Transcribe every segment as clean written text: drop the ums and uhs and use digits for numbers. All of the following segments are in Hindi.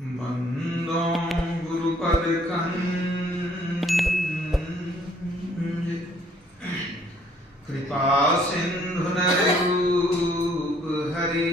बंदो गुरुपद कंज कृपा सिंधु रूप हरि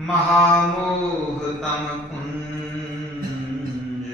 महामोह तम कुंज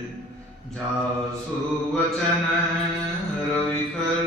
जासु वचन रविकर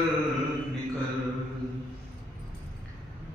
निकर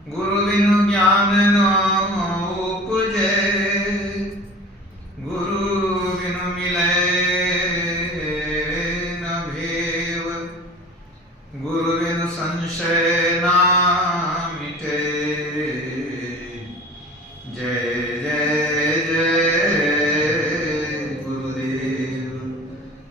गुरु बिनु ज्ञान न उपजे गुरु बिनु मिले न भेव गुरु बिनु संशय ना मिटे जय जय जय गुरुदेव।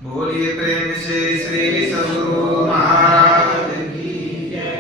बोलिए प्रेम से श्री सद्गुरु महाराज की जय।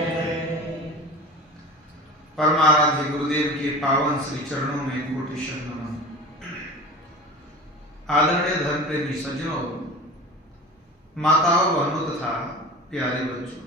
परमाराध्य गुरुदेव के पावन श्री चरणों में कोटि शरण नमन। आदरणीय धर्म प्रेमी सज्जनों, माताओं, बहनों तथा प्यारे बच्चों,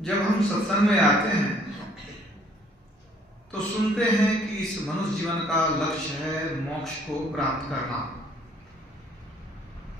जब हम सत्संग में आते हैं तो सुनते हैं कि इस मनुष्य जीवन का लक्ष्य है मोक्ष को प्राप्त करना।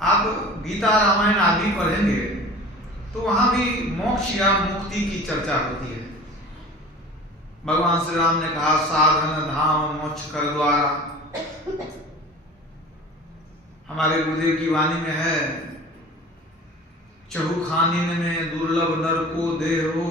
आप गीता रामायण आदि पढ़ेंगे तो वहां भी मोक्ष या मुक्ति की चर्चा होती है। भगवान श्री राम ने कहा साधन धाम मोक्ष कर द्वारा। हमारे गुरुदेव की वाणी में है चहु खानिन में दुर्लभ नर को दे हो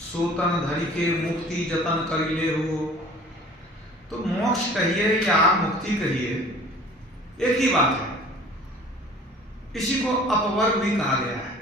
सोतन धरि के मुक्ति जतन कर ले हो। तो मोक्ष कहिए या मुक्ति कहिए एक ही बात है। इसी को अपवर्ग भी कहा गया है।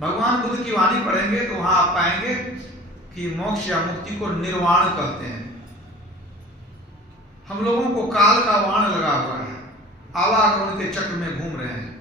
भगवान बुद्ध की वाणी पढ़ेंगे तो वहां आप पाएंगे कि मोक्ष या मुक्ति को निर्वाण कहते हैं। हम लोगों को काल का वाण लगा हुआ है, आवागमन के चक्र में घूम रहे हैं।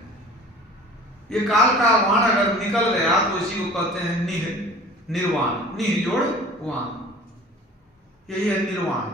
ये काल का वाण अगर निकल गया तो इसी को कहते हैं निर्वाण। निह जोड़ वाण, यही है निर्वाण।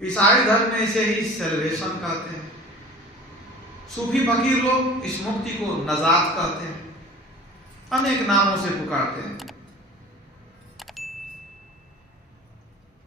ईसाई धर्म में इसे ही सेल्वेशन कहते हैं। सूफी फकीर लोग इस मुक्ति को नजात कहते हैं, अनेक नामों से पुकारते हैं।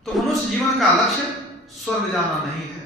तो मनुष्य जीवन का लक्ष्य स्वर्ग जाना नहीं है।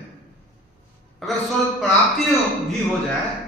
अगर स्वर्ग प्राप्ति भी हो जाए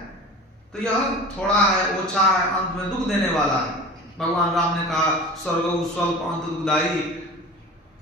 तो यह थोड़ा है, ओछा है, अंत में दुख देने वाला है। भगवान राम ने कहा स्वर्ग स्वल्प अंत दुखदायी।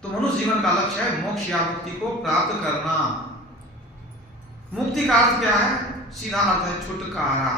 तो मनुष्य जीवन का लक्ष्य है मोक्ष या मुक्ति को प्राप्त करना। मुक्ति का अर्थ क्या है? सीधा अर्थ है छुटकारा,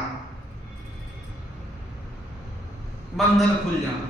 बंधन खुल जाना।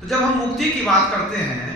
तो जब हम मुक्ति की बात करते हैं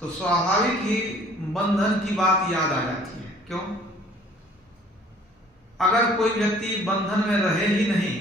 तो स्वाभाविक ही बंधन की बात याद आ जाती है। क्यों? अगर कोई व्यक्ति बंधन में रहे ही नहीं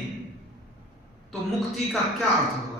तो मुक्ति का क्या अर्थ होगा?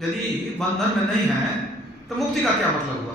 यदि बंधन में नहीं है तो मुक्ति का क्या मतलब हुआ?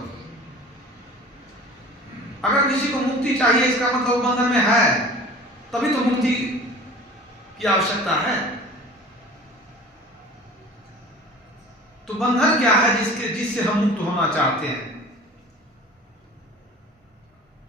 अगर किसी को मुक्ति चाहिए इसका मतलब बंधन में है, तभी तो मुक्ति की आवश्यकता है। तो बंधन क्या है जिससे हम मुक्त होना चाहते हैं?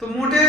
तो मोटे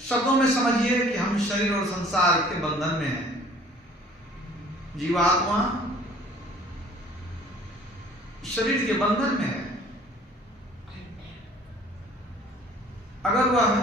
शब्दों में समझिए कि हम शरीर और संसार के बंधन में हैं। जीवात्मा शरीर के बंधन में है। अगर वह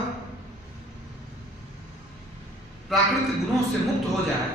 प्राकृतिक गुणों से मुक्त हो जाए,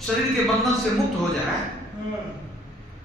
शरीर के बंधन से मुक्त हो जाए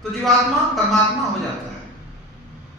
तो जीवात्मा परमात्मा हो जाता है।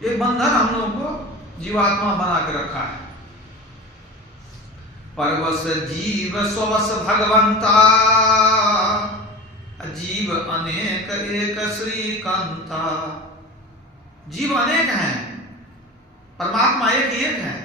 ये बंधन हम लोगों को जीवात्मा बना के रखा है। परवश जीव स्ववश भगवंता जीव अनेक एक श्रीकांता। जीव अनेक हैं, परमात्मा एक ही एक है।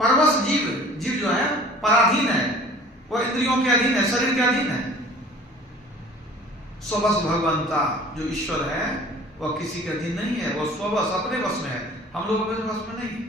परवश जीव जो है पराधीन है, वह इंद्रियों के अधीन है, शरीर के अधीन है। स्ववश भगवंता जो ईश्वर है वह किसी के अधीन नहीं है, वह स्ववश अपने वश में है। हम लोग अपने वश में नहीं।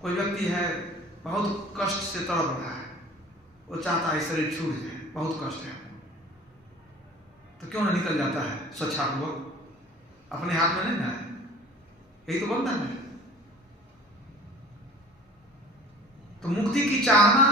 कोई व्यक्ति है बहुत कष्ट से तड़प रहा है, वो चाहता है शरीर छूट जाए, बहुत कष्ट है, तो क्यों ना निकल जाता है स्वच्छापूर्वक? अपने हाथ में नहीं ना है, यही तो बंधन है। तो मुक्ति की चाहना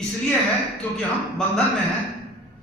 इसलिए है क्योंकि हम बंधन में हैं,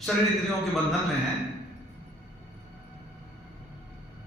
शरीर इंद्रियों के बंधन में हैं।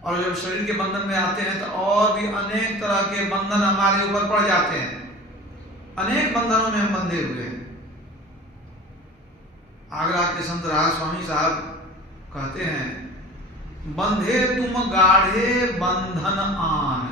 और जब शरीर के बंधन में आते हैं तो और भी अनेक तरह के बंधन हमारे ऊपर पड़ जाते हैं। अनेक बंधनों में हम बंधे हुए हैं। आगरा के संत राज स्वामी साहब कहते हैं, बंधे तुम गाढ़े बंधन आन,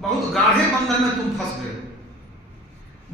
बहुत गाढ़े बंधन में तुम फंस गए।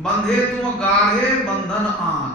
बंधे तुम गाढ़े बंधन आन,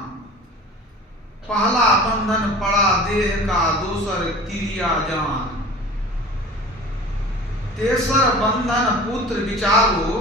पहला बंधन पड़ा देह का, दूसर तिरिया जान, तेसर बंधन पुत्र विचारो,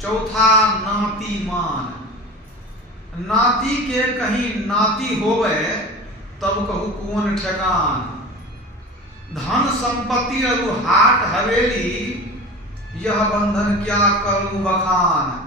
चौथा नाती मान। नाती के कहीं नाती होवे, तब कहू कौन ठेकान। धन संपत्ति अरु हाट हवेली, यह बंधन क्या करूं बखान।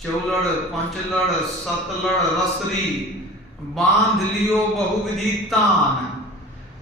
चौलड़ पंचलड़ सतलड़ रसरी, बांध लियो बहुविधि तान।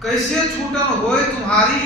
कैसे छूटन होए तुम्हारी,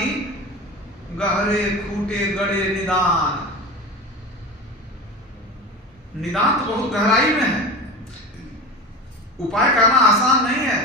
गहरे खूटे गड़े निदान। निदान तो बहुत गहराई में है, उपाय करना आसान नहीं है।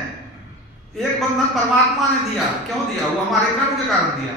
एक बंधन परमात्मा ने दिया, क्यों दिया? वो हमारे कर्म के कारण दिया।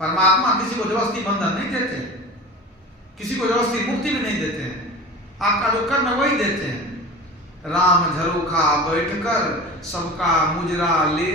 परमात्मा किसी को जबरदस्ती बंधन नहीं देते, किसी को जबरदस्ती मुक्ति भी नहीं देते हैं। आपका जो कर्म है वही देते हैं। राम झरोखा बैठकर सबका मुजरा ले,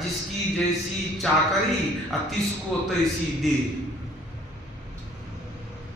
जिसकी जैसी चाकरी तिसको तैसी दे।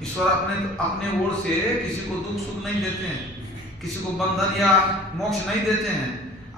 ईश्वर अपने ओर से किसी को दुख सुख नहीं देते हैं, किसी को बंधन या मोक्ष नहीं देते हैं।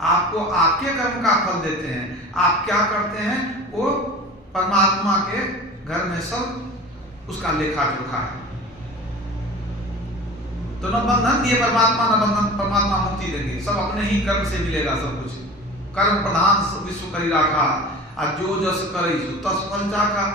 आपको आपके कर्म का फल देते हैं। आप क्या करते हैं वो परमात्मा के घर में सब उसका लेखा जोखा है। तो न बंधन दिए परमात्मा, न बंधन परमात्मा मुक्ति देंगे। सब अपने ही कर्म से मिलेगा सब कुछ। कर्म प्रधान विश्व करी राखा, और जो जस करे सो तस फल चाखा।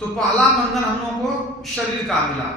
तो पहला बंधन हम लोगों को शरीर का मिला।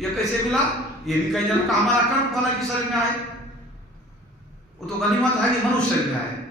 ये कैसे मिला? ये भी कई जन का हमारा कर्म फल है कि शरीर में आए। वो तो गनीमत है कि मनुष्य शरीर में आए।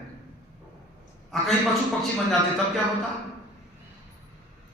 कहीं पशु पक्षी बन जाते तब क्या होता?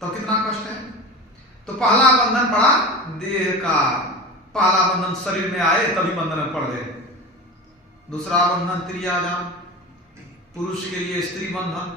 तब कितना कष्ट है। तो पहला बंधन पड़ा देह का, पहला बंधन शरीर में आए तभी बंधन में पड़ गए। दूसरा बंधन त्रियाजाम, पुरुष के लिए स्त्री बंधन,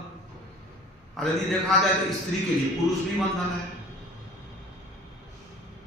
और यदि देखा जाए तो स्त्री के लिए पुरुष भी बंधन है।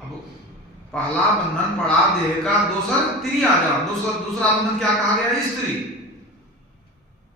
अब पहला बंधन पड़ा देह का, दूसरा त्रियाजाम, दूसरा बंधन क्या कहा गया? स्त्री।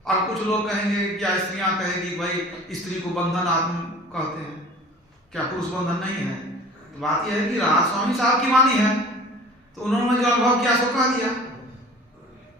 और कुछ लोग कहेंगे, क्या स्त्रियां कहेगी भाई स्त्री को बंधन आप कहते हैं, क्या पुरुष बंधन नहीं है? तो बात यह है कि राज स्वामी साहब की वाणी है, तो उन्होंने जो अनुभव किया सो कह दिया।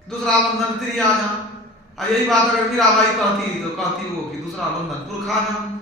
दूसरा बंधन त्रियाजाम। यही बात अगर मीराबाई कहती तो कहती वो कि दूसरा बंधन पुरखाजाम।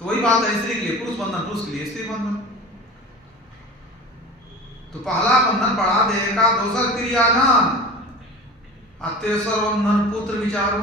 तो वही बात है, स्त्री के लिए पुरुष बंधन, पुरुष के लिए स्त्री बंधन। तो पहला बंधन पड़ा देह का, दूसरा त्रियाजाम, तेसर बंधन पुत्र विचारो।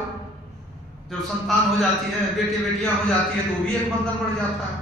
जब संतान हो जाती है, बेटे बेटियां हो जाती है, तो भी एक बंधन बढ़ जाता है।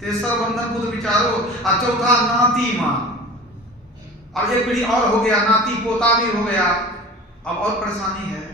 तेसर बंधन पुत्र विचारो, और चौथा नाती मां। अब एक पीढ़ी और हो गया, नाती पोता भी हो गया। अब और परेशानी है।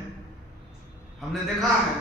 हमने देखा है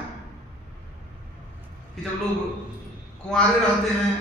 कि जब लोग कुंवारे रहते हैं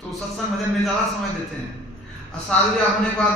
तो सत्संग भजन में ज्यादा समय देते हैं, और शादी होने के बाद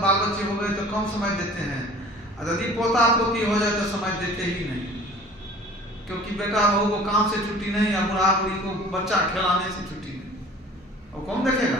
बाल बच्चे हो गए तो कम समय देते हैं। और यदि पोता पोती हो जाए तो समय देते ही नहीं, क्योंकि बेटा बहू को काम से छुट्टी नहीं, या बुढ़ा बुढ़ी को बच्चा खिलाने से छुट्टी नहीं। और कौन देखेगा?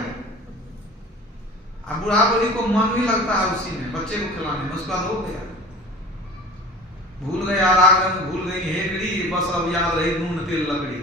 अब बुढ़ा बुढ़ी को मन भी लगता है उसी में, बच्चे को खिलाने में। उसके बाद हो गया, भूल गया राग रंग, भूल गई हेकड़ी, बस अब याद रही नून तेल लकड़ी।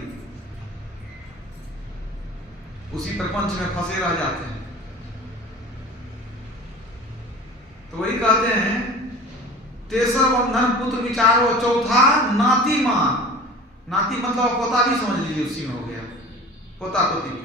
उसी प्रपंच में फंसे रह जाते हैं। तो वही कहते हैं, तेसर बंधन पुत्र विचारो, चौथा नाती मान। नाती मतलब पोता भी समझ लीजिए, उसी में हो गया, पोता पोती भी।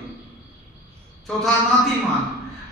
चौथा नाती मान।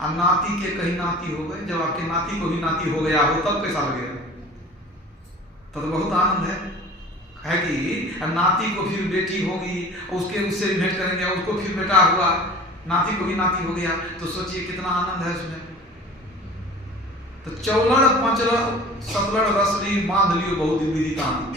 अब नाती के कहीं नाती हो गए, जब आपके नाती को भी नाती हो गया हो तब कैसा लगेगा? तब तो बहुत आनंद है कि नाती को फिर बेटी होगी, उससे भी भेंट करेंगे, उसको फिर बेटा हुआ, नाती को भी नाती हो गया, तो सोचिए कितना आनंद है उसमें। तो चौलड़ पंचलड़ सतलड़ रसरी, बांध लियो बहुविधि तान।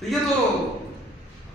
तो ये तो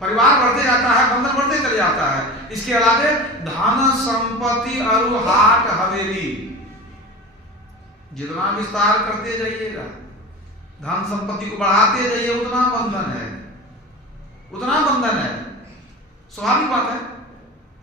परिवार बढ़ते जाता है, बंधन बढ़ते चले जाता है। इसके अलावा धन संपत्ति और हाट हवेली, जितना विस्तार करते जाइएगा धन संपत्ति को बढ़ाते जाइए उतना बंधन है, उतना बंधन है। स्वाभाविक बात है।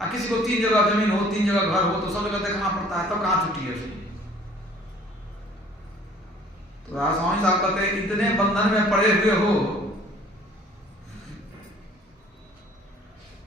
किसी को 3 जगह जमीन हो, 3 जगह घर हो तो सब जगह देखना पड़ता है, तब कहां छुट्टी है उसकी। तो स्वामी साहब कहते हैं इतने बंधन में पड़े हुए हो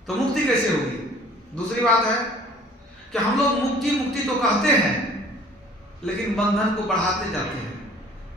तो मुक्ति कैसे होगी। दूसरी बात है कि हम लोग मुक्ति मुक्ति तो कहते हैं लेकिन बंधन को बढ़ाते जाते हैं।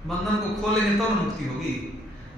बंधन को खोलेंगे तो मुक्ति होगी।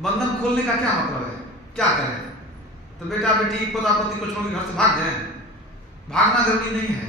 बंधन खोलने का क्या मतलब है, क्या करें? तो बेटा बेटी पोता पोती को छोड़ के घर से भाग जाए? भागना जरूरी नहीं है।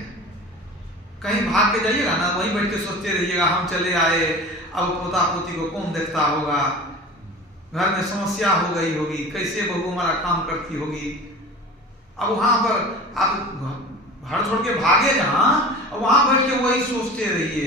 कहीं भाग के जाइएगा ना, वहीं बैठ के सोचते रहिएगा हम चले आए, अब पोता पोती को कौन देखता होगा, घर में समस्या हो गई होगी, कैसे बहू हमारा काम करती होगी। अब वहां पर आप घर छोड़ के भागे जहां, वहां बैठ के वही सोचते रहिए,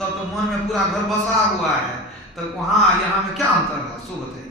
तब तो मन में पूरा घर बसा हुआ है। तो वहां यहां में क्या अंतर है? सो बताइए।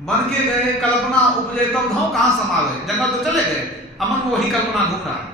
मन के गए कल्पना उपजे तब धाव कहां समा गए? जंगल तो चले गए, अमन में वही कल्पना घूम रहा है,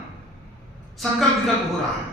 संकल्प विकल्प हो रहा है।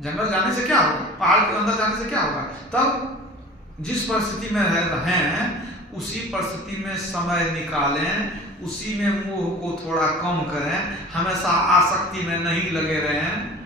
जंगल जाने से क्या होगा, पहाड़ के अंदर जाने से क्या होगा? तब जिस परिस्थिति में हैं उसी परिस्थिति में समय निकालें, उसी में मोह को थोड़ा कम करें, हमेशा आसक्ति में नहीं लगे रहें।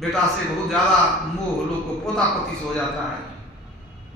बेटा से बहुत ज्यादा मोह लोग को पोता पोती से हो जाता है।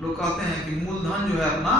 लोग कहते हैं कि मूलधन जो है अपना,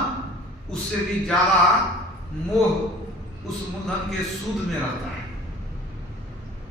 उससे भी ज्यादा मोह उस मूलधन के सूद में रहता है।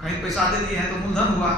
कहीं पैसा दे दिए हैं तो मूलधन हुआ,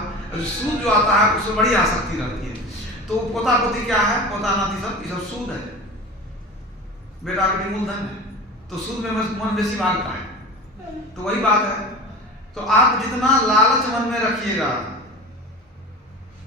सूद जो आता है उससे बड़ी आसक्ति रहती है। तो पोता पोती क्या है, पोता नाती सब ये सब सूद है, बेटा बेटी मूलधन है, तो सूद में मन बेसी भागता है। तो वही बात है। तो आप जितना लालच मन में रखिएगा,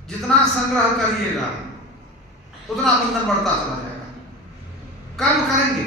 जितना संग्रह करिएगा, उतना बंधन बढ़ता चला जाएगा। कर्म करेंगे,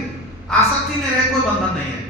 आसक्ति नहीं रहे कोई बंधन नहीं है।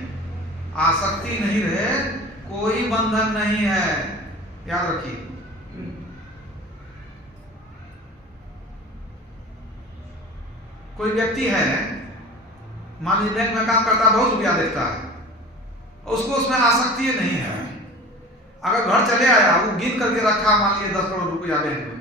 आसक्ति नहीं रहे कोई बंधन नहीं है, याद रखिए। कोई व्यक्ति है, मान लीजिए बैंक में काम करता है, बहुत रुपया देखता है, उसको उसमें आसक्ति नहीं है। अगर घर चले आया, वो गिन करके रखा मान लीजिए 10 करोड़ रुपया बैंक में,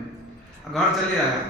घर चले आया,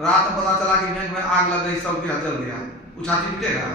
रात में पता चला कि बैंक में आग लग गई, सब रुपया जल गया, वो छाती पीटेगा?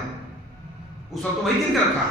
उस वक्त तो वही गिन के रखा,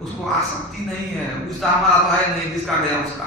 उसको आसक्ति नहीं है। उसका हमारा तो है नहीं, जिसका गया उसका,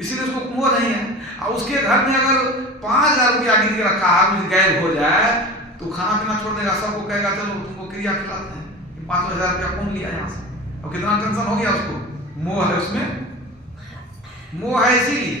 इसीलिए उसको मोह नहीं है। और उसके घर में अगर 5000 रुपया गिन के रखा है, कुछ गायब हो जाए तो खाना पीना छोड़ देगा, सबको कहेगा चलो तुमको क्रिया खिलाते हैं। 5000 रुपया कौन लिया यहाँ से? और कितना टेंशन हो गया उसको, मोह है उसमें, मोह है इसीलिए।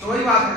तो वही बात है,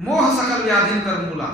मोह सकल व्याधि कर मूला,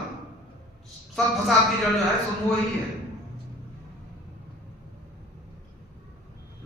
सब फसाद की जड़ जो है सो मोह ही है।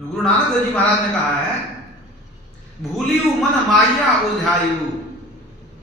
गुरु नानक देव जी महाराज ने कहा है, भूलियु मन माया उलझायु,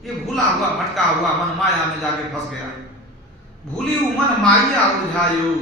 ये भूला हुआ भटका हुआ मन माया में जाके फंस गया। भूलियु मन माया उलझायु,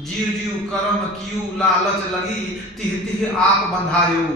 जीव जीव कर्म कियु लालच लगी, तिह तिह आप बंधायु।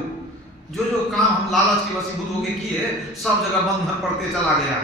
जो जो काम हम लालच के वशीभूत होके किए, सब जगह बंधन पड़ते चला गया।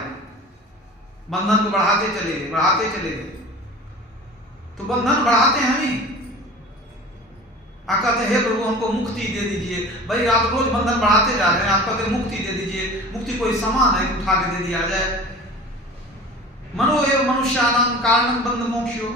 बंधन को बढ़ाते चले गए, बढ़ाते चले गए। तो बंधन बढ़ाते हैं हम ही। आप कहते हैं हे प्रभु हमको मुक्ति दे दीजिए। भाई आप रोज बंधन बढ़ाते जा रहे हैं, आप कहते हैं मुक्ति दे दीजिए। मुक्ति कोई सामान है कि उठा के दे दिया जाए? मनो एव मनुष्यानां कारणं बंध मोक्षो,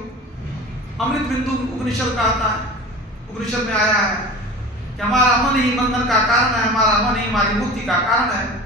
अमृत बिंदु उपनिषद कहता है, उपनिषद में आया है कि हमारा मन ही बंधन का कारण है, हमारा मन ही हमारी मुक्ति का कारण है।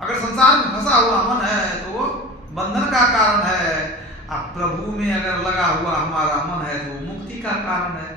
अगर संसार में फंसा हुआ मन है तो वो बंधन का कारण है। अब प्रभु में अगर लगा हुआ हमारा मन है तो मुक्ति का कारण है।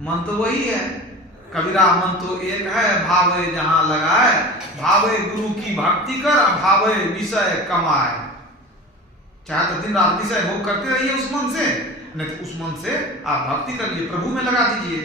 मन तो वही है, कबीरा मन तो एक है, भावे जहां लगाए, भावे गुरु की भक्ति कर, भावे विषय कमाए। चाहे तो दिन रात विषय भोग करते रहिए उस मन से, नहीं तो उस मन से आप भक्ति करिए, प्रभु में लगा दीजिए।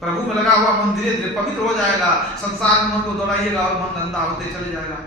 प्रभु में लगा हुआ मन धीरे धीरे पवित्र हो जाएगा। संसार में मन को दौड़ाइएगा और मन गंदा होते चले जाएगा।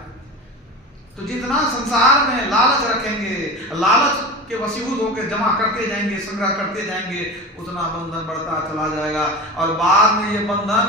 तो जितना संसार में लालच रखेंगे, लालच के वशीभूत होकर जमा करते जाएंगे, संग्रह करते जाएंगे, उतना बंधन बढ़ता चला जाएगा। और बाद में ये बंधन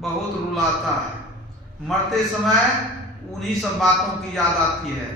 बहुत रुलाता है। मरते समय उन्हीं सब बातों की याद आती है।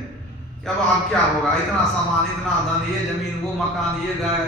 कि अब क्या होगा, इतना सामान, इतना धन, ये जमीन, वो मकान, ये गाय,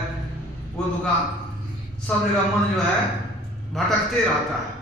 वो दुकान, सब जगह मन जो है भटकते रहता है।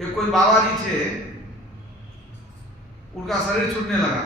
एक कोई बाबा जी थे, उनका शरीर छूटने लगा,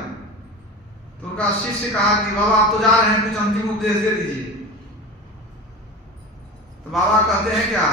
तो उनका शिष्य कहा कि बाबा आप तो जा रहे हैं, कुछ अंतिम उपदेश दे दीजिए। तो बाबा कहते हैं क्या,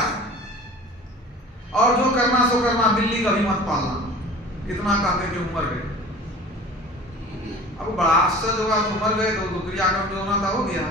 और जो करना सो करना, बिल्ली कभी मत पालना। इतना कहते कि उमर गए। अब बड़ा आश्चर्य होगा, तो मर गए तो क्रियाक्रम जो होना था हो गया।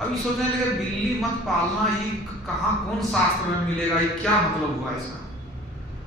अभी सोचने लगे बिल्ली मत पालना, ये कहाँ, कौन शास्त्र में मिलेगा, ये क्या मतलब हुआ इसका।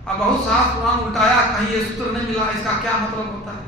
अब बहुत शास्त्र पुराण उल्टाया, कहीं ये सूत्र नहीं मिला, इसका क्या मतलब होता है।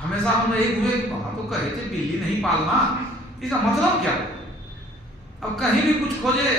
हमेशा हम यही हुए तो कहे थे बिल्ली नहीं पालना, इसका मतलब क्या। अब कहीं भी कुछ खोजे,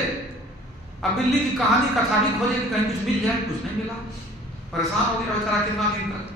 अब बिल्ली की कहानी कथा भी खोजे कि कहीं कुछ मिल जाए, कुछ नहीं मिला। परेशान हो गया बेचारा कितना दिन तक।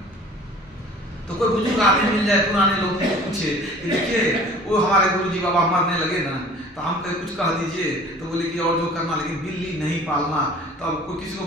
तो कोई बुजुर्ग आदमी मिल जाए, पुराने लोग पूछे कि देखिए वो हमारे गुरुजी बाबा मरने लगे ना, तो हम कुछ कह दीजिए, तो बोले कि और जो करना, लेकिन बिल्ली नहीं पालना। तो अब कोई किसी को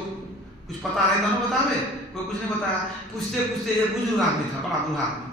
कुछ पता रहता ना बतावे, कोई कुछ नहीं बताया। पूछते पूछते ये बुजुर्ग आदमी था, बड़ा बूढ़ा आदमी,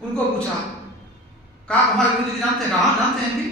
उनको पूछा, कहा हमारे गुरुजी जानते हैं? कहा जानते हैं जी।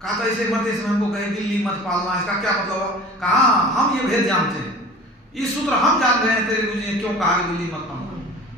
कहा तो ऐसे मरते समय हमको कहीं बिल्ली मत पालना, इसका क्या मतलब। कहा हम ये भेद जानते हैं, ये सूत्र हम जान रहे हैं, तेरे गुरुजी ने क्यों कहा कि बिल्ली मत पालना।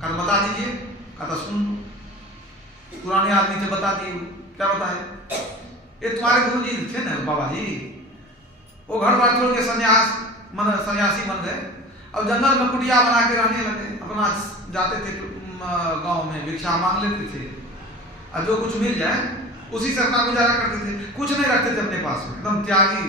कहा बता दीजिए। कहा सुन, पुराने आदमी थे, बता दिए। क्या बताए, ये तुम्हारे गुरुजी थे ना बाबा जी, वो घर बार छोड़ के सन्यासी बन गए। अब जंगल में कुटिया बना के रहने लगे, अपना जाते थे गांव में, भिक्षा मांग लेते थे, और जो कुछ मिल जाए उसी से अपना गुजारा करते थे, कुछ नहीं रखते थे अपने पास में, एकदम त्यागी।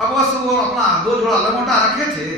अब बस वो अपना 2 जोड़ा लंगोटा रखे थे,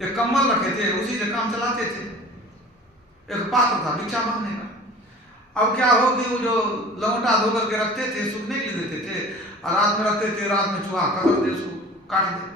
एक कम्बल रखे थे, उसी से काम चलाते थे। एक पात्र था भिक्षा मांगने का। अब क्या हो कि वो जो लंगोटा धो करके रखते थे, सूखने के लिए देते थे, और रात में रखते थे, रात में चूहा कतर दे, उसको काट दे।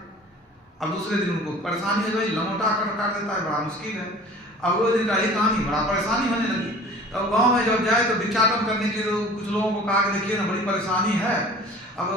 अब दूसरे दिन उनको परेशानी है, भाई लंगोटा काट देता है, बड़ा मुश्किल है। अब वो दिन का ही कहानी, बड़ा परेशानी होने लगी। तो गांव में जब जाए तो भिक्षाटन करने के लिए तो कुछ लोगों को कहा कि देखिए ना बड़ी परेशानी है, अब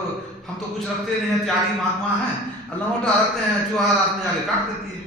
हम तो कुछ रखते नहीं है, त्यागी महात्मा है, लंगोटा रखते हैं, चूहा रात में जाके काट देती है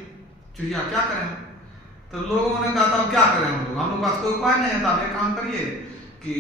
चुहिया, क्या करें। तो लोगों ने कहा था अब क्या करें हम लोग पास कोई उपाय नहीं है, तो आप एक काम करिए कि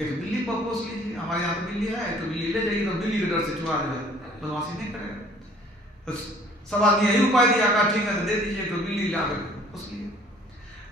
एक बिल्ली को पोस लीजिए, हमारे यहाँ तो बिल्ली है, तो बिल्ली ले जाइए, तो बिल्ली के डर से चूहा जो है बदमाशी नहीं करेगा। तो सब आदमी यही उपाय दिया, कहा ठीक है तो दे दीजिए। तो बिल्ली लाकर पोस लिए।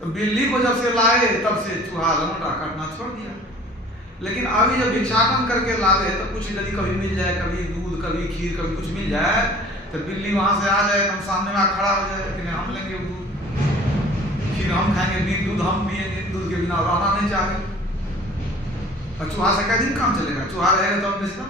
तो बिल्ली को जब से लाए तब से चूहा लंगोटा काटना छोड़ दिया। लेकिन अभी जब भिक्षाटन करके लावे तो कुछ यदि कभी मिल जाए, कभी दूध, कभी खीर, कभी कुछ मिल जाए, तो बिल्ली वहां से आ जाए, हम सामने में खड़ा हो जाए कि नहीं हम लेंगे दूध, खीर हम खाएंगे, दूध हम पिएंगे, दूध के बिना रहना नहीं चाहे। और चूहा से क्या दिन काम चलेगा, चूहा रहेगा तो हम बेचना।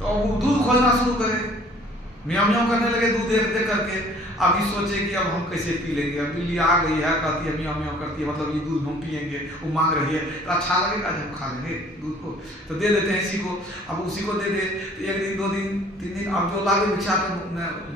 तो वो दूध खोजना शुरू करे, म्याऊ म्याऊ करने लगे दूध देख करके। अब ये सोचे कि अब हम कैसे पी लेंगे, अब बिल्ली आ गई है, कहती है म्याऊ म्याऊ करती है, मतलब ये दूध हम पिएंगे, वो मांग रही है, तो अच्छा लगेगा जब खा लेंगे दूध को, तो दे देते हैं इसी को। अब उसी को दे दे, तो 1 दिन 2 दिन 3 दिन, अब जो लागे भिक्षा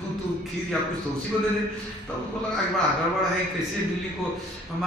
दूध खीर या कुछ तो उसी को दे दे। तो उसको लगा बड़ा गड़बड़ है, कैसे बिल्ली को हम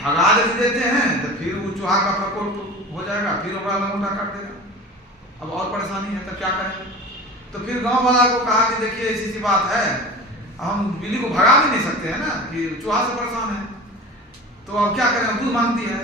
भगा देते हैं, तो फिर वो चूहा का प्रकोप हो जाएगा, फिर बड़ा लंगोटा काट देगा। अब और परेशानी है, तो क्या करें। तो फिर गांव वाला को कहा कि देखिए ऐसी सी बात है, हम बिल्ली को भगा भी नहीं सकते हैं ना, कि चूहा से परेशान है, तो अब क्या करें, दूध मांगती है,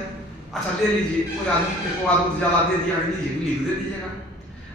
अच्छा ले लीजिए। कोई आदमी को दूध ज्यादा दे दिया, लीजिए बिल्ली को दे दीजिएगा।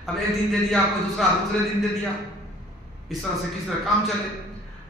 अब 1 दिन दे दिया, कोई दूसरे दिन दे दिया, इस तरह से किस तरह काम चले।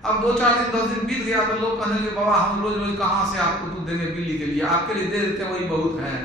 अब 2-4 दिन 10 दिन बीत गया, तो लोग कहने लगे बाबा हम रोज रोज कहाँ से आपको दूध देंगे बिल्ली के लिए, आपके लिए दे देते हैं वही बहुत है,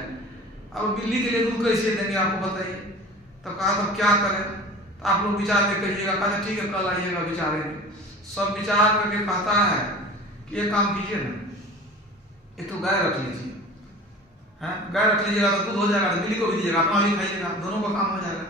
अब बिल्ली के लिए दूध कैसे देंगे आपको बताइए। तो कहा तो क्या करें, तो आप लोग विचार के कहिएगा। कहा ठीक है कल आइएगा विचारेंगे। सब विचार करके कहता है कि एक काम कीजिए ना, एक तो गाय रख लीजिए, है गाय रख लीजिएगा तो दूध हो जाएगा, तो बिल्ली को भी दीजिएगा, अपना भी खाइएगा, दोनों का काम हो जाएगा।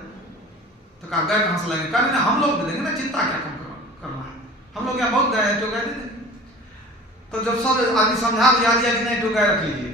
तो कहा गाय कहाँ से लाएंगे, कहा हम लोग दे देंगे ना, चिंता क्या कम करना है, हम लोग यहाँ बहुत गाय है, तो गाय दे देंगे। तो जब सब आदमी समझा बुझा दिया कि नहीं तो गाय रख लीजिए,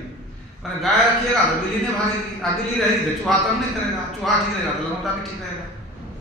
मैंने गाय रखिएगा तो बिल्ली नहीं भागेगी, और बिल्ली रहेगी तो चूहा तंग नहीं करेगा, चूहा ठीक रहेगा तो लंगोटा भी ठीक रहेगा,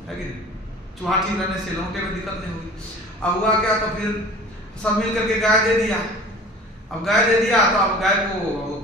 है कि नहीं। चूहा ठीक रहने से लंगोटे में दिक्कत नहीं होगी। अब हुआ क्या, तो फिर सब मिल करके गाय दे दिया। अब गाय दे दिया तो अब गाय को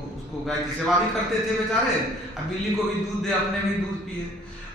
उसको गाय की सेवा भी करते थे बेचारे, अब बिल्ली को भी दूध दे, अपने भी दूध पिए।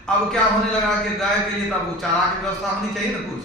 अब क्या होने लगा कि गाय के लिए तब चारा की व्यवस्था होनी चाहिए ना कुछ,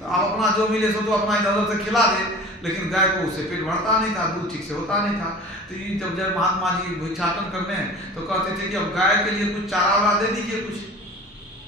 तो अब अपना जो मिले सो तो अपना इधर उधर से खिला दे। लेकिन गाय को उससे पेट भरता नहीं था, दूध ठीक से होता नहीं था। तो ये जब महात्मा जी भिक्षाटन करने तो कहते थे कि अब गाय के लिए कुछ चारा वाला दे दीजिए, कुछ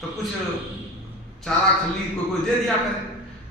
तो कुछ चारा खल्ली कोई दे दिया करे।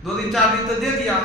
2 दिन 4 दिन तो दे दिया।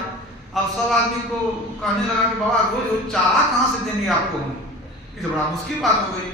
अब सब आदमी को कहने लगा कि बाबा रोज चारा कहाँ से देंगे आपको हम, ये तो बड़ा मुश्किल बात हो गई,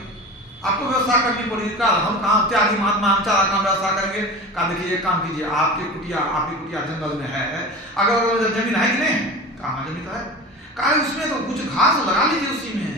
आपको व्यवस्था करनी पड़ेगी। कहा हम कहाँ त्यागी महात्मा, हम चारा कहाँ व्यवस्था करेंगे। कहा देखिए एक काम कीजिए, आपकी कुटिया जंगल में है, अगर जमीन है कि नहीं, कहाँ जमीन तो है, कहा उसमें तो कुछ घास लगा लीजिए, उसी में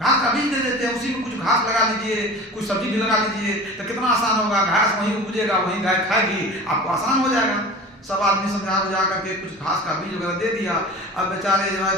घास का बीज दे देते हैं, उसी में कुछ घास लगा लीजिए, कुछ सब्जी भी लगा लीजिए, तो कितना आसान होगा, घास वहीं उपजेगा, वहीं गाय खाएगी, आपको आसान हो जाएगा। सब आदमी समझा बुझा करके कुछ घास का बीज वगैरह दे दिया। अब बेचारे जो है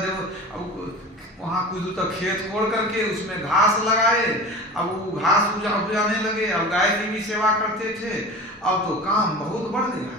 अब वहाँ कुछ दूर तक खेत कोड़ करके उसमें घास लगाए। अब वो घास उपजाने लगे, अब गाय की भी सेवा करते थे। अब तो काम बहुत बढ़ गया।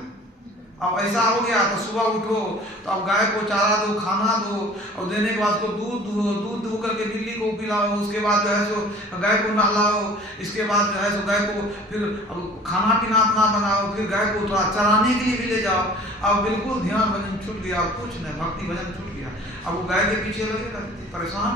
अब ऐसा हो गया तो सुबह उठो तो अब गाय को चारा दो, खाना दो, और देने के बाद उसको दूध दो करके बिल्ली को पिलाओ, उसके बाद जो है सो गाय को नहलाओ, इसके बाद जो है सो गाय को फिर अब खाना पीना अपना बनाओ, फिर गाय को थोड़ा चराने के लिए भी ले जाओ। अब बिल्कुल ध्यान भजन छूट गया, कुछ नहीं, भक्ति भजन छूट गया। अब वो गाय के पीछे लगे रहते थे, परेशान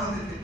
रहते थे,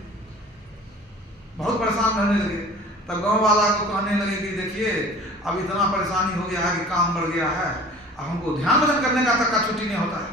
बहुत परेशान रहने लगे। तब गाँव वाला को कहने लगे कि देखिए अब इतना परेशानी हो गया है कि काम बढ़ गया है, अब हमको ध्यान भजन करने का तक का छुट्टी नहीं होता है,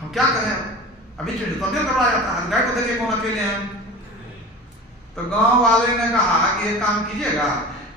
हम क्या करें। अभी तबियत गड़बड़ा जाता है, गाय को देखे कौन अकेले हैं। तो गांव वाले ने कहा कि एक काम कीजिएगा,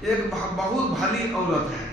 एक बहुत भली औरत है,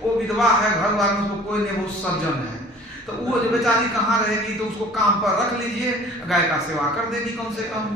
वो विधवा है, घर द्वार में उसको कोई नहीं, बहुत सज्जन है, तो वो जो बेचारी कहाँ रहेगी, तो उसको काम पर रख लीजिए, गाय का सेवा कर देगी कम से कम।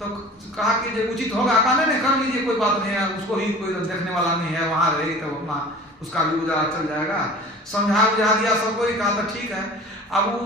तो कहा कि जो उचित होगा, कहा नहीं कर लीजिए, कोई बात नहीं है, उसको ही कोई देखने वाला नहीं है, वहां रहेगी तो अपना उसका भी गुजारा चल जाएगा। समझा बुझा दिया सबको, कहा था ठीक है। अब वो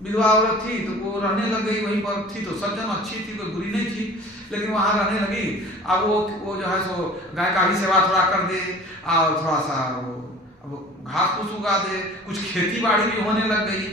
विधवा औरत थी तो वो रहने लग गई वहीं पर, थी तो सज्जन अच्छी थी, कोई बुरी नहीं थी, लेकिन वहां रहने लगी। अब वो जो है सो गाय का भी सेवा थोड़ा कर दे, और थोड़ा सा वो घास फूस उगा दे, कुछ खेती बाड़ी भी होने लग गई।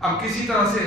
अब किसी तरह से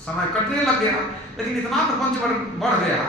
समय कटने लग गया, लेकिन इतना प्रपंच बढ़ गया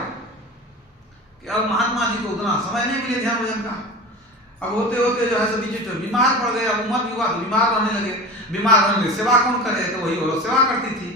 कि अब महात्मा जी को उतना समय नहीं मिले ध्यान भजन का। अब होते होते जो है सो बीच बीमार पड़ गए, अब उम्र भी हुआ तो बीमार रहने लगे। बीमार रहने लगे, सेवा कौन करे, तो वही औरत सेवा करती थी,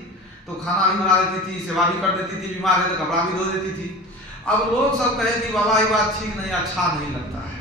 तो खाना भी बना देती थी, सेवा भी कर देती थी, बीमार है तो कपड़ा भी धो देती थी। अब लोग सब कहे कि बाबा ये बात ठीक नहीं, अच्छा नहीं लगता है,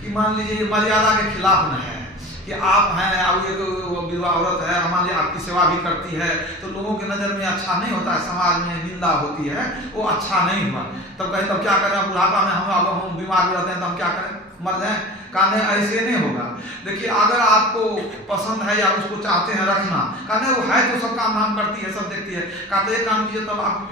कि मान लीजिए मर्यादा के खिलाफ न है कि आप हैं, अब एक विधवा औरत है, मान लीजिए आपकी सेवा भी करती है, तो लोगों की नज़र में अच्छा नहीं होता है, समाज में निंदा होती है, वो अच्छा नहीं हुआ। तब कहे तब क्या करें, बुढ़ापा में हम बीमार भी रहते हैं तो हम क्या करें, मर जाएं। कहने ऐसे नहीं होगा। देखिए अगर आपको पसंद है या उसको चाहते हैं रखना, कहने वो है तो सब काम धाम करती है, सब देखती है, कहते एक काम कीजिए तब आप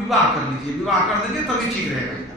विवाह कर लीजिए, विवाह कर देंगे तभी ठीक रहेगा,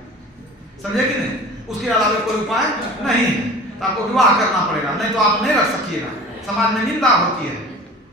समझे कि नहीं। उसके अलावा कोई उपाय नहीं है, तो आपको विवाह करना पड़ेगा, नहीं तो आप नहीं रख सकिएगा, समाज में निंदा होती है,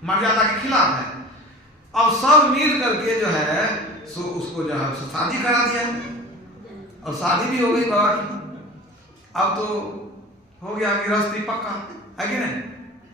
मर्यादा के खिलाफ है। अब सब मिल करके जो है सो उसको जो है शादी करा दिया, और शादी भी हो गई बाबा की। अब तो हो गया गृहस्थी पक्का है कि नहीं,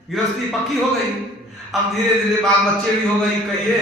गृहस्थी पक्की हो गई। अब धीरे धीरे बाल बच्चे भी हो गई कहिए,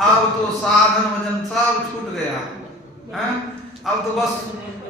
अब तो साधन वजन सब छूट गया है। अब तो बस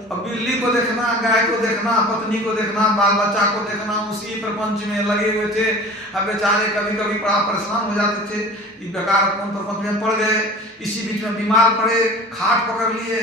अब बिल्ली को देखना, गाय को देखना, पत्नी को देखना, बाल बच्चा को देखना, उसी प्रपंच में लगे हुए थे। अब बेचारे कभी कभी बड़ा परेशान हो जाते थे, ये बेकार कौन प्रपंच में पड़ गए। इसी बीच में बीमार पड़े, खाट पकड़ लिए।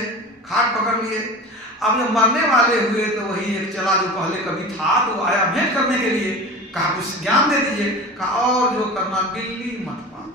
अब जब मरने वाले हुए तो वही एक चला जो पहले कभी था, तो आया भेंट करने के लिए, कहा कुछ ज्ञान दे दीजिए। कहा और जो करना बिल्ली मत पालो,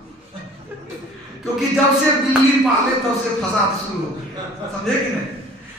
क्योंकि जब से बिल्ली पाले तब से फसाद शुरू हो गया, समझे कि नहीं।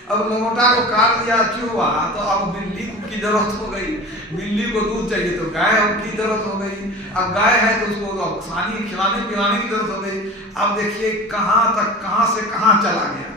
अब लोटा को काट दिया चूहा, तो अब बिल्ली की जरूरत हो गई, बिल्ली को दूध चाहिए तो गाय की जरूरत हो गई, अब गाय है तो उसको खाने खिलाने पिलाने की जरूरत हो गई। अब देखिए कहाँ से कहाँ चला गया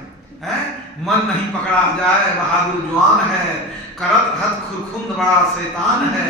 है। मन नहीं पकड़ा जाए बहादुर जवान है, करत हद खुरखुंद बड़ा शैतान है,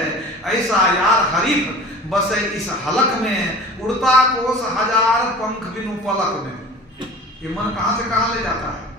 ऐसा यार हरीफ बसे इस हलक में, उड़ता कोस हजार पंख बिनु पलक में। ये मन कहाँ से कहाँ ले जाता है,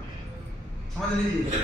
समझ लीजिए।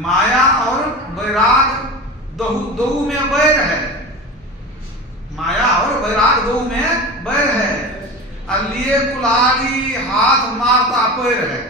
माया और वैराग दो में बैर है, माया और वैराग दो में बैर है। लिए कुल्हाड़ी हाथ मारता पैर है,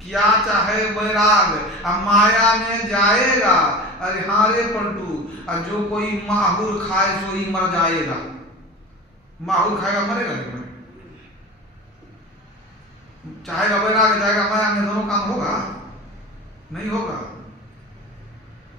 क्या चाहे वैराग अब माया में जाएगा। अरे हारे पलटू, और जो कोई माहूर खाए सो ही मर जाएगा। माहूर खाएगा मरेगा नहीं, चाहेगा वैराग्य, जाएगा माया में, दोनों काम होगा? नहीं होगा।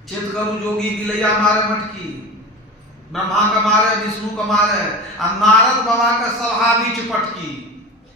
चित करू जोगी बिलैया मारे मटकी, ब्रह्मा का मारे, विष्णु का मारे, और नारद बाबा का सभा बीच पटकी।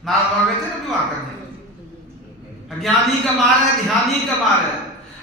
नारद बाबा गए थे ना विवाह करने, ज्ञानी का मारे, ध्यानी का मारे,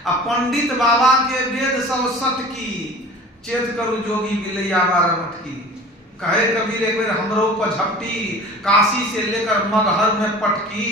अब पंडित बाबा के वेद सब सटकी, चेत करू जोगी बिलैया मारे मटकी। कहे कबीर एक बेर हमरो पर झपटी, काशी से लेकर मगहर में पटकी,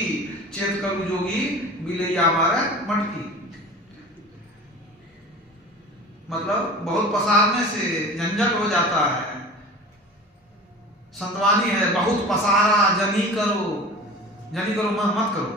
चेत करू जोगी बिलैया मारे मटकी। मतलब बहुत पसारने से झंझट हो जाता है। संतवानी है, बहुत पसारा जनी करो, जनी करो मत करो,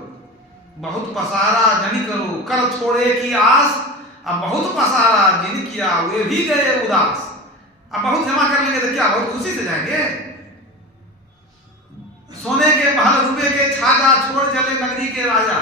बहुत पसारा जनी करो, कर छोड़े की आस, अब बहुत पसारा जिन किया वे भी गए उदास। अब बहुत जमा कर लेंगे तो क्या बहुत खुशी से जाएंगे? सोने के महल रुपए के छाजा, छोड़ चले नगरी के राजा।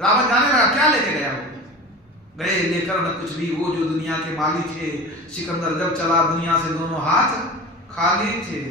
रावण जाने लगा क्या लेके गया वो? गए लेकर न कुछ भी, वो जो दुनिया के मालिक थे। सिकंदर जब चला दुनिया से दोनों हाथ खाली थे,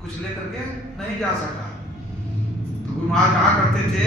कुछ लेकर के नहीं जा सका। तो गुरु महाराज कहा करते थे,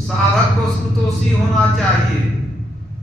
साधक को संतोषी होना चाहिए,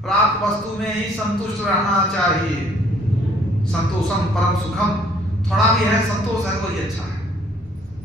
प्राप्त वस्तु में ही संतुष्ट रहना चाहिए। संतोषम परम सुखम, थोड़ा भी है संतोष है तो ही अच्छा है।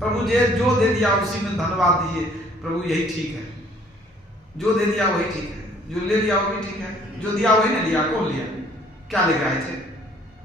प्रभु जी जो दे दिया उसी में धन्यवाद दिए, प्रभु यही ठीक है। जो दे दिया वही ठीक है, जो ले लिया वो भी ठीक है, जो दिया वही नहीं लिया। कौन लिया? क्या लेकर आए थे?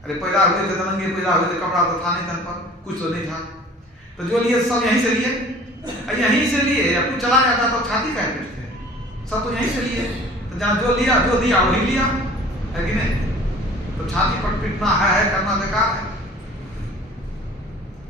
अरे पैदा हुए थे नंगे, पैदा हुए थे, कपड़ा तो था नहीं तन पर, कुछ तो नहीं था। तो जो लिए सब यहीं से लिए, यहीं से लिए। या कुछ चला जाता तो छाती का पीटते, सब तो यहीं से लिए। तो जहाँ जो लिया, जो दिया वही लिया, है कि नहीं? तो छाती पर पीटना है करना बेकार है।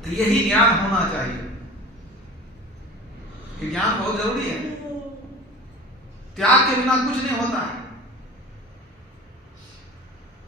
तो यही ज्ञान होना चाहिए कि ज्ञान बहुत जरूरी है। त्याग के बिना कुछ नहीं होता है।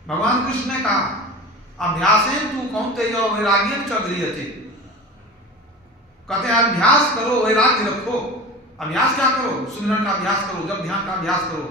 भगवान कृष्ण ने कहा, अभ्यासेन तू कौन्तेय वैराग्यं च गृह्यते। कहते हैं अभ्यास करो, वैराग्य रखो। अभ्यास क्या करो? सुमिरन का अभ्यास करो, जब ध्यान का अभ्यास करो,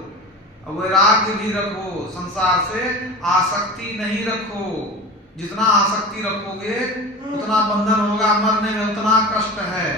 वैराग्य भी रखो, संसार से आसक्ति नहीं रखो। जितना आसक्ति रखोगे उतना बंधन होगा, मरने में उतना कष्ट है।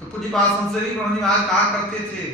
तो पूज्यपाद संतश्री प्रभु महाराज कहा करते थे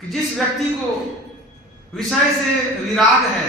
कि जिस व्यक्ति को विषय से विराग है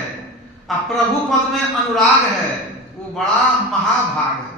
और प्रभु पद में अनुराग है, वो बड़ा महाभाग है,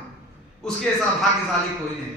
उसके ऐसा भाग्यशाली कोई नहीं।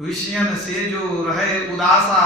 विषयन से जो रहे उदासा,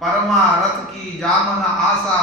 परमारथ की जामन आशा,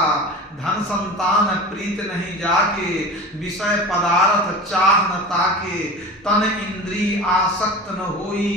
धन संतान प्रीत नहीं जाके, विषय पदार्थ चाह न ताके, तन इंद्री आसक्त न होई,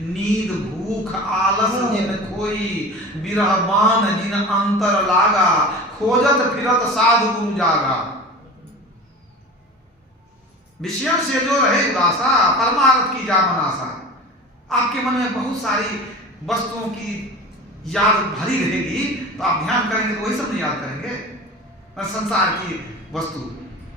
नींद भूख आलस जिन खोई, बिरह बान जिन अंतर लागा, खोजत फिरत साधु गुरु जागा। विषयों से जो रहे उदासा, परमार्थ की जामन आशा। आपके मन में बहुत सारी वस्तुओं की याद भरी रहेगी, तो आप ध्यान करेंगे तो वही सब नहीं याद करेंगे। संसार की वस्तु,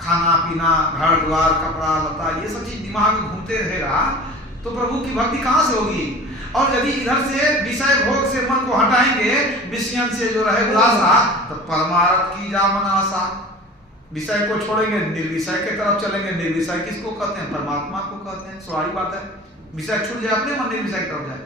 खाना पीना, घर द्वार, कपड़ा लता, ये सब चीज दिमाग में घूमते रहेगा तो प्रभु की भक्ति कहां से होगी? और यदि इधर से विषय भोग से मन को हटाएंगे, विषयन से जो रहे उदासा, तो परमार्थ की जामन आशा। विषय को छोड़ेंगे, निर्विषय के तरफ चलेंगे। निर्विषय किसको कहते हैं? परमात्मा को कहते हैं। स्वाभाविक बात है, विषय छूट जाए अपने मन निर्विषय की तरफ जाए।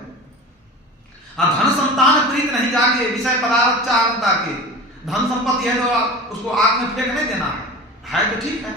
धन संतान प्रीत नहीं जाके, विषय पदार्थ चाहता के। धन संपत्ति है तो उसको आग में फेंक नहीं देना है तो ठीक है,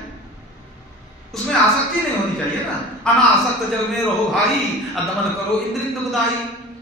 उसमें आसक्ति नहीं होनी चाहिए ना। अनासक्त जग में रहो भाई, दमन करो इंद्रिय दुखदाई।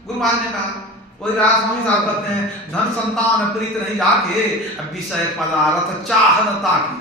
गुरु महाराज ने कहा, वही राज स्वामी साहब कहते हैं, धन संतान प्रीत नहीं जाके, विषय पदार्थ चाहनता की,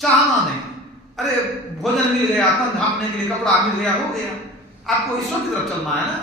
चाहना नहीं। अरे भोजन मिल गया, तन ढांपने के लिए कपड़ा मिल गया, हो गया। आपको ईश्वर की तरफ चलना है ना।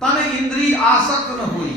तन इंद्रिय आसक्त न हुई,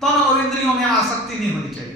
तन और इंद्रियों में आसक्ति नहीं होनी चाहिए।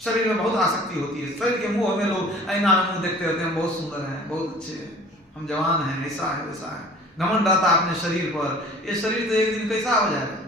शरीर में बहुत आसक्ति होती है। शरीर के मुंह में लोग ऐना में मुंह देखते रहते हैं, बहुत सुंदर हैं, बहुत अच्छे हैं, हम जवान हैं, ऐसा है वैसा है, घमंड रहता है अपने शरीर पर। ये शरीर तो एक दिन कैसा हो जाएगा?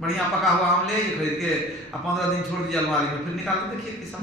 बढ़िया पका हुआ हम ले खरीद के 15 दिन छोड़ दिया अलमारी में, फिर निकाल के देखिए कैसा,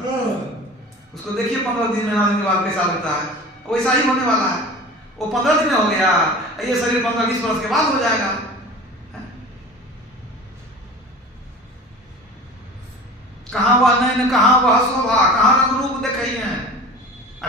उसको देखिए 15 दिन महीना दिन के बाद कैसा लगता है। वैसा ही होने वाला है। वो 15 दिन में हो गया, ये शरीर 15-20 वर्ष के बाद हो जाएगा। कहाँ वह नैन, कहाँ वह शोभा, कहाँ रंग रूप देखई है।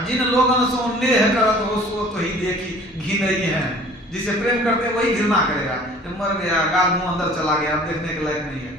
जिन लोगन सो नेह करत हो सो तो ही देखी घी नहीं है। जिसे प्रेम करते वही घृणा करेगा। जब मर गया गाल मुंह अंदर चला गया, देखने के लायक नहीं है।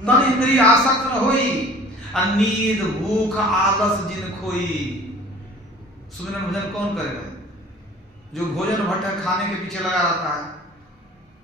तन इंद्रिय आसक्त न होई, नींद भूख आलस जिन खोई। सुमिरन भजन कौन करेगा? जो भोजन भट्ट खाने के पीछे लगा रहता है,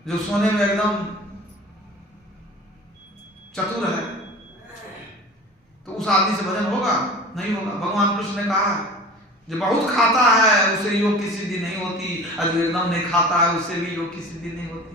जो सोने में एकदम चतुर है, तो उस आदमी से भजन होगा? नहीं होगा। भगवान कृष्ण ने कहा जो बहुत खाता है उसे योग की सिद्धि नहीं होती, और जो एकदम नहीं खाता है उसे भी योग की सिद्धि नहीं होती।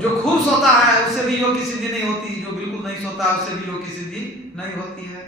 जो खूब सोता है उसे भी योग की सिद्धि नहीं होती, जो बिल्कुल नहीं सोता है उसे भी योग की सिद्धि नहीं होती है।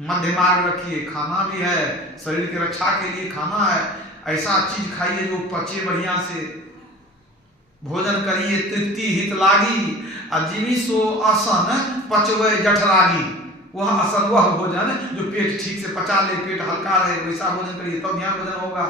मध्य मार्ग रखिए, खाना भी है, शरीर की रक्षा के लिए खाना है, ऐसा चीज खाइए जो पचे बढ़िया से। भोजन करिए तृप्ति हित लागी, जिमी सो असन पचवे जठरागी। वह असल वह भोजन जो पेट ठीक से पचा ले, पेट हल्का रहे, वैसा भोजन करिए, तब ध्यान भोजन होगा।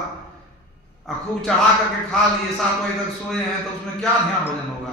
खूब चढ़ा करके खा लिए, 7 बजे तक सोए हैं, तो उसमें क्या ध्यान भोजन होगा?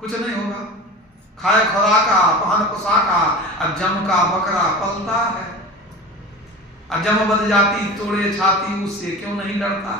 कुछ नहीं होगा। खाए खुराका पहन पोशाका, जम का बकरा पलता है। जम बद जाती तोड़े छाती, उससे क्यों नहीं डरता?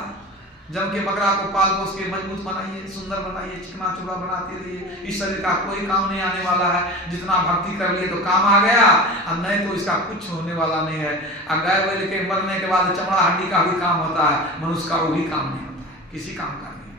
जम के बकरा को पाल पोस के मजबूत बनाइए, सुंदर बनाइए, चिकना चूड़ा बनाते रहिए। इस शरीर का कोई काम नहीं आने वाला है। जितना भक्ति कर लिए तो काम आ गया, और नहीं तो इसका कुछ होने वाला नहीं है। और गाय बैल के मरने के बाद चमड़ा हड्डी का भी काम होता है, मनुष्य का वो भी काम नहीं होता है, किसी काम का नहीं।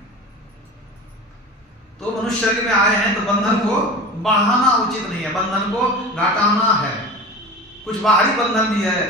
तो मनुष्य शरीर में आए हैं तो बंधन को बढ़ाना उचित नहीं है, बंधन को घटाना है। कुछ बाहरी बंधन भी है,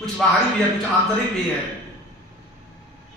कुछ बाहरी भी है, कुछ आंतरिक भी है,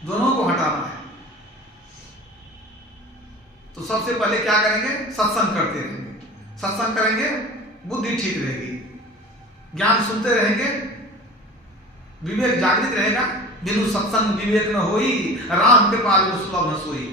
दोनों को हटाना है। तो सबसे पहले क्या करेंगे? सत्संग करते रहेंगे। सत्संग करेंगे, बुद्धि ठीक रहेगी, ज्ञान सुनते रहेंगे, विवेक जागृत रहेगा। बिनु सत्संग विवेक न होई, राम कृपा बिनु सुलभ न सोई।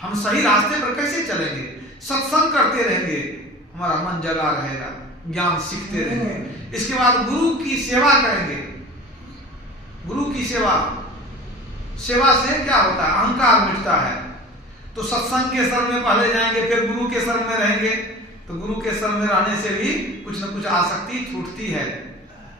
हम सही रास्ते पर कैसे चलेंगे? सत्संग करते रहेंगे, हमारा मन जगा रहेगा, ज्ञान सीखते रहेंगे। इसके बाद गुरु की सेवा करेंगे। गुरु की सेवा, सेवा से क्या होता है? अहंकार मिटता है। तो सत्संग के शरण में पहले जाएंगे, फिर गुरु के शरण में रहेंगे। तो गुरु के शरण में रहने से भी कुछ न कुछ आसक्ति छूटती है,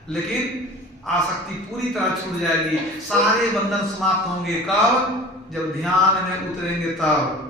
लेकिन आसक्ति पूरी तरह छूट जाएगी। सारे बंधन समाप्त होंगे कब? जब ध्यान में उतरेंगे तब।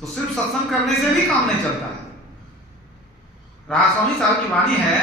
तो सिर्फ सत्संग करने से भी काम नहीं चलता है। राज स्वामी साहब की वाणी है,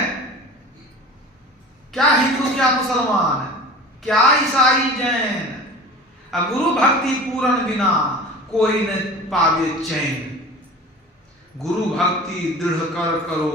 क्या हिंदू क्या मुसलमान, क्या ईसाई जैन, गुरु भक्ति पूर्ण बिना कोई न पावे चैन। गुरु भक्ति दृढ़ कर करो,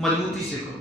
मजबूती से करो।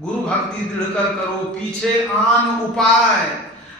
गुरु भक्ति दृढ़ कर करो, पीछे आन उपाय।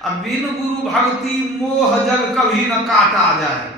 अब बिन गुरु भक्ति मोह जग कभी न काटा जाए।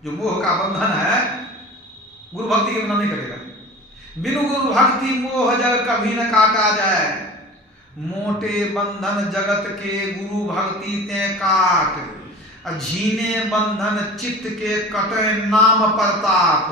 जो मोह का बंधन है, गुरु भक्ति के बिना नहीं कटेगा। बिन गुरु भक्ति मोह जग कभी न काटा जाए। मोटे बंधन जगत के गुरु भक्ति ते काट, झीने बंधन चित्त के कटे नाम प्रताप।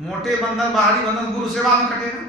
मोटे बंधन बाहरी बंधन गुरु सेवा में कटेगा,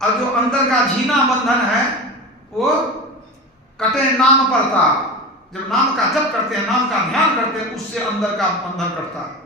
और जो अंदर का झीना बंधन है वो कटे नाम प्रताप। जब नाम का जप करते हैं, नाम का ध्यान करते हैं, उससे अंदर का बंधन कटता है।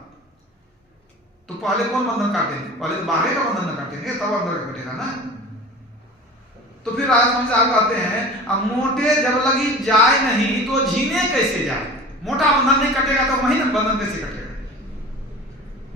तो पहले कौन बंधन काटेंगे? पहले तो बाहर का बंधन न काटेंगे, तब अंदर का कटेगा ना। तो फिर राज स्वामी साहब कहते हैं, अब मोटे जब लगी जाए नहीं तो झीने कैसे जाए। मोटा बंधन नहीं कटेगा तो वही बंधन कैसे कटेगा?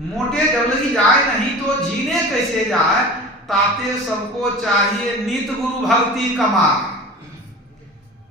मोटे जब लगी जाए नहीं तो झीने कैसे जाए। ताते सबको चाहिए नित गुरु भक्ति कमा।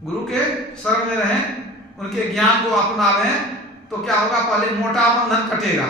गुरु के शरण में रहें, उनके ज्ञान को अपनावें, तो क्या होगा? पहले मोटा बंधन कटेगा,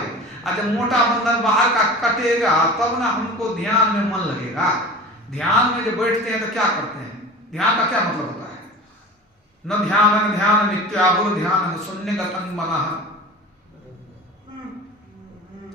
और जब मोटा बंधन बाहर का कटेगा तब ना हमको ध्यान में मन लगेगा। ध्यान में जब बैठते हैं तो क्या करते हैं? ध्यान का क्या मतलब होता है? न ध्यान ध्यान मिथ्याहो ध्यान शून्यगतं मनः।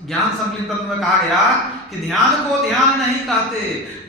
ज्ञान संकलित में कहा गया कि ध्यान को ध्यान नहीं कहते,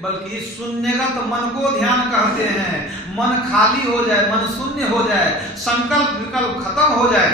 बल्कि शून्यगत मन को ध्यान कहते हैं। मन खाली हो जाए, मन शून्य हो जाए, संकल्प विकल्प खत्म हो जाए।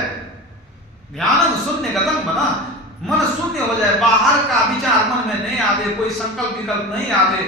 ध्यान शून्यगतं मनः, मन शून्य हो जाए, बाहर का विचार मन में नहीं आवे, कोई संकल्प विकल्प नहीं आवे,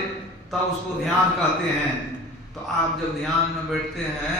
तब उसको ध्यान कहते हैं। तो आप जब ध्यान में बैठते हैं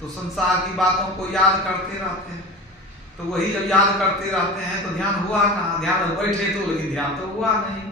तो संसार की बातों को याद करते रहते हैं। तो वही जब याद करते रहते हैं तो ध्यान हुआ कहाँ? ध्यान में बैठे तो, लेकिन ध्यान तो हुआ नहीं।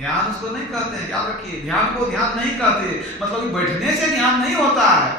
ध्यान उसको नहीं कहते हैं, याद रखिए। ध्यान को ध्यान नहीं कहते, मतलब बैठने से ध्यान नहीं होता है।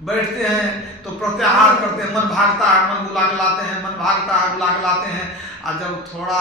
बैठते हैं तो प्रत्याहार करते हैं, मन भागता है, मन बुला के लाते हैं, मन भागता है, बुला के लाते हैं। और जब थोड़ा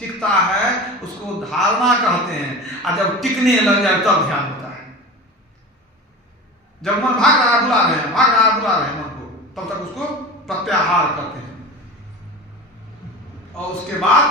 टिकता है उसको धारणा कहते हैं, और जब टिकने लग जाए तब ध्यान होता है। जब मन भाग रहा है बुला रहे हैं, भाग रहा है बुला रहे हैं मन को, तब तक उसको प्रत्याहार करते हैं। और उसके बाद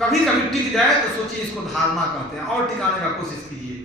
कभी कभी टिक जाए तो सोचिए इसको धारणा कहते हैं, और टिकाने का कोशिश कीजिए।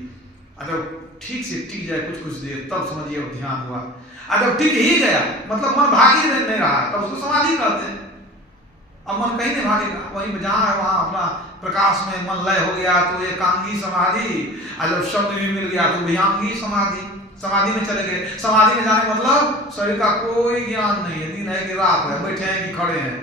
जब ठीक से टिक जाए कुछ देर, तब समझिए वो ध्यान हुआ। और जब टिक ही गया, मतलब मन भाग ही नहीं रहा, तब उसको समाधि कहते हैं। अब मन कहीं नहीं भागेगा, वहीं जहां है वहां अपना प्रकाश में मन लय हो गया तो एकांगी समाधि। और जब शब्द भी मिल गया तो विहंगी समाधि, समाधि में चले गए। समाधि में जाने मतलब शरीर का कोई ज्ञान नहीं है, दिन है कि रात है, बैठे हैं कि खड़े हैं,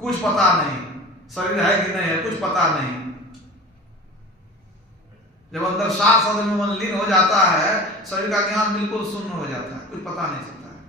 कुछ पता नहीं, शरीर है कि नहीं है, कुछ पता नहीं। जब अंदर सात शब्द में मन लीन हो जाता है, शरीर का ज्ञान बिल्कुल शून्य हो जाता है, कुछ पता नहीं चलता है।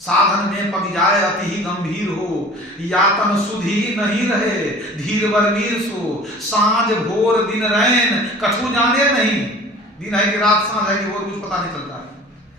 साधन में पग जाए अति ही गंभीर हो, यातन सुधी नहीं रहे, धीर बरवीर सो, सांझ भोर दिन रैन कछु जाने नहीं। दिन है कि रात, सांझ है कि भोर, कुछ पता नहीं चलता है।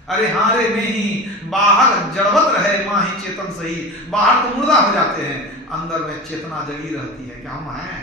अरे हारे में ही बाहर जड़वत रहे माही चेतन सही। बाहर तो मुर्दा हो जाते हैं, अंदर में चेतना जगी रहती है कि हम हैं,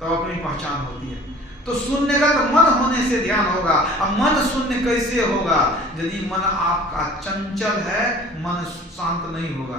तो अपनी पहचान होती है। तो शून्य का तो मन होने से ध्यान होगा। अब मन शून्य कैसे होगा? यदि मन आपका चंचल है, मन शांत नहीं होगा,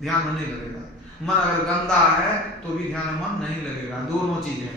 ध्यान में नहीं लगेगा। मन अगर गंदा है तो भी ध्यान में मन नहीं लगेगा। दोनों चीज है,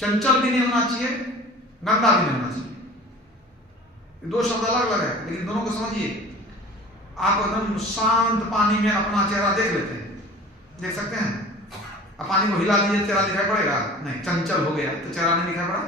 चंचल भी नहीं होना चाहिए, गंदा भी नहीं होना चाहिए। दो शब्द अलग अलग है, लेकिन दोनों को समझिए। आप एकदम शांत पानी में अपना चेहरा देख लेते हैं, देख सकते हैं? अब पानी को हिला दीजिए, चेहरा दिखाई पड़ेगा? नहीं, चंचल हो गया तो चेहरा नहीं दिखाई पड़ा।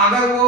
अगर वो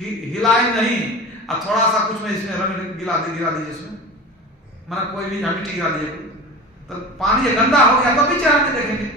हिलाए नहीं और थोड़ा सा कुछ में इसमें रंग गिरा दीजिए, इसमें मतलब कोई भी मिट्टी गिरा दीजिए, तो पानी गंदा हो गया तब भी चेहरा नहीं देखेंगे।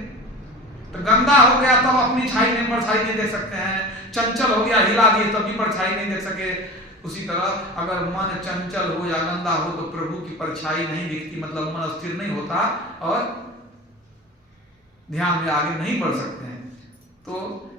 तो गंदा हो गया तब अपनी छाई नहीं, परछाई नहीं देख सकते हैं। चंचल हो गया, हिला दिए तब भी परछाई नहीं देख सके। उसी तरह अगर मन चंचल हो या गंदा हो तो प्रभु की परछाई नहीं दिखती, मतलब मन स्थिर नहीं होता और ध्यान में आगे नहीं बढ़ सकते हैं। तो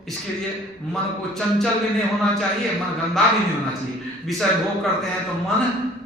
इसके लिए मन को चंचल भी नहीं होना चाहिए, मन गंदा भी नहीं होना चाहिए। विषय भोग करते हैं तो मन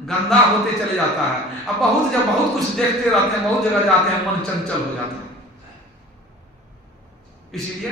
गंदा होते चले जाता है। अब जब बहुत कुछ देखते रहते हैं, बहुत जगह जाते हैं, मन चंचल हो जाता है। इसीलिए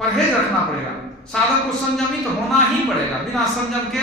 परहेज रखना पड़ेगा, साधक को संयमित होना ही पड़ेगा। बिना संयम के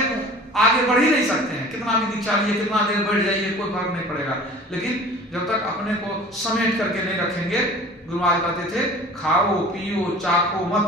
आगे बढ़ ही नहीं सकते हैं। कितना भी दीक्षा लिए, कितना देर बैठ जाइए, कोई फर्क नहीं पड़ेगा। लेकिन जब तक अपने को समेट करके नहीं रखेंगे, गुरु महाराज कहते थे, खाओ पियो चाखो मत,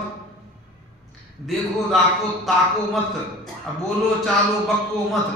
देखो दाखो ताको मत, बोलो चालो बक्को मत।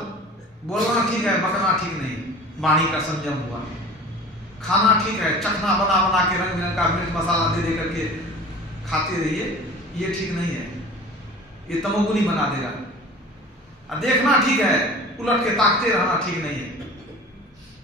बोलना ठीक है, बकना ठीक नहीं, वाणी का संयम हुआ। खाना ठीक है, चखना बना बना के रंग बिरंग का मिर्च मसाला दे करके खाते रहिए, ये ठीक नहीं है, ये तमोगुनी बना देगा। और देखना ठीक है, उलट के ताकते रहना ठीक नहीं है।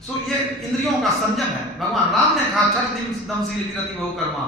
सो ये इंद्रियों का संयम है। भगवान राम ने कहा, छठ दिन दमशील विरति बहु कर्मा,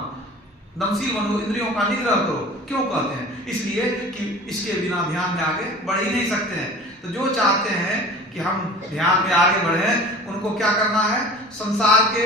दमशील बनो, इंद्रियों का निग्रह करो। क्यों कहते हैं? इसलिए कि इसके बिना ध्यान में आगे बढ़ ही नहीं सकते हैं। तो जो चाहते हैं कि हम ध्यान में आगे बढ़े, उनको क्या करना है? संसार के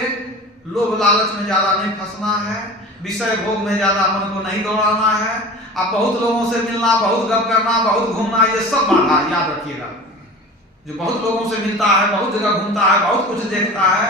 लोभ लालच में ज्यादा नहीं फंसना है, विषय भोग में ज्यादा मन को नहीं दौड़ाना है। अब बहुत लोगों से मिलना, बहुत गप करना, बहुत घूमना, ये सब बाधा, याद रखिएगा। जो बहुत लोगों से मिलता है, बहुत जगह घूमता है, बहुत कुछ देखता है,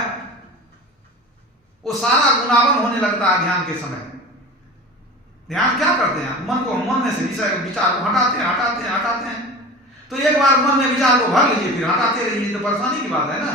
वो सारा गुनावन होने लगता है ध्यान के समय। ध्यान क्या करते हैं? मन को, मन में से विचार को हटाते हैं। तो एक बार मन में विचार को भर लीजिए, फिर हटाते रहिए, तो परेशानी की बात है ना।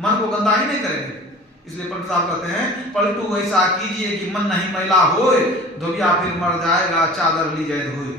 मन को गंदा ही नहीं करेंगे। इसलिए पंडित साहब कहते हैं, पलटू ऐसा कीजिए कि मन नहीं मैला होए, धोबिया फिर मर जाएगा चादर ली जाए धोए।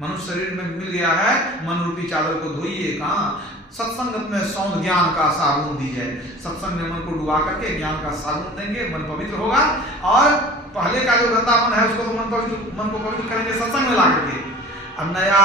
मनुष्य शरीर में मिल गया है, मन रूपी चादर को धोइए। कहाँ? सत्संग में सौंध ज्ञान का साबुन दीजिए। सत्संग में मन को डुबा करके ज्ञान का साबुन देंगे, मन पवित्र होगा। और पहले का जो गंदापन है उसको तो मन को पवित्र करेंगे सत्संग में ला करके। अब नया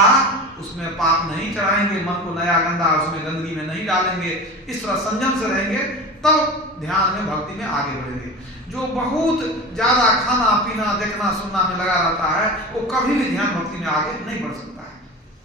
उसमें पाप नहीं चढ़ाएंगे, मन को नया गंदा उसमें गंदगी में नहीं डालेंगे। इस तरह संयम से रहेंगे, तब ध्यान में, भक्ति में आगे बढ़ेंगे। जो बहुत ज्यादा खाना पीना देखना सुनना में लगा रहता है, वो कभी भी ध्यान भक्ति में आगे नहीं बढ़ सकता है।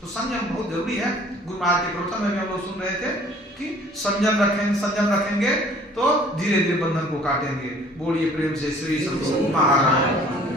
तो संयम बहुत जरूरी है। गुरु महाराज के प्रवचन में भी हम लोग सुन रहे थे कि संयम रखेंगे तो धीरे धीरे बंधन को काटेंगे। बोलिए प्रेम से श्री सतगुरु महाराज।